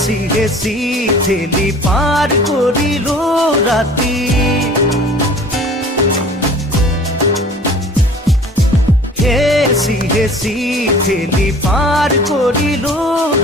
হেসি হেসি ঠেলি পার করিল রাতি। হেসি হেসি ঠেলি পার করিল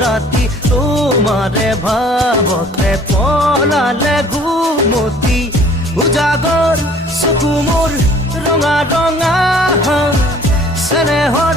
রাতি, তোমারে ভাবতে পলালে ঘুমতি। উজাগর চকু মোৰ ৰঙা ৰঙা, চেনেহৰ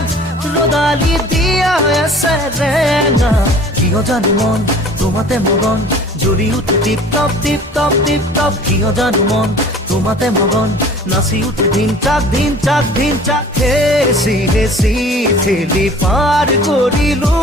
ৰদালি দিয়া আছে ৰেঙা। কিয় জানো মন তোমাতে মগন, জ্বলি উঠে tip top tip top tip top. কিয় জানো মন তোমাতে মগন, নাচি উঠে ধিন চাক ধিন চাক ধিন চাক। হেসি হেসি ঠেলি পার করিলো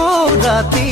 ৰাতি।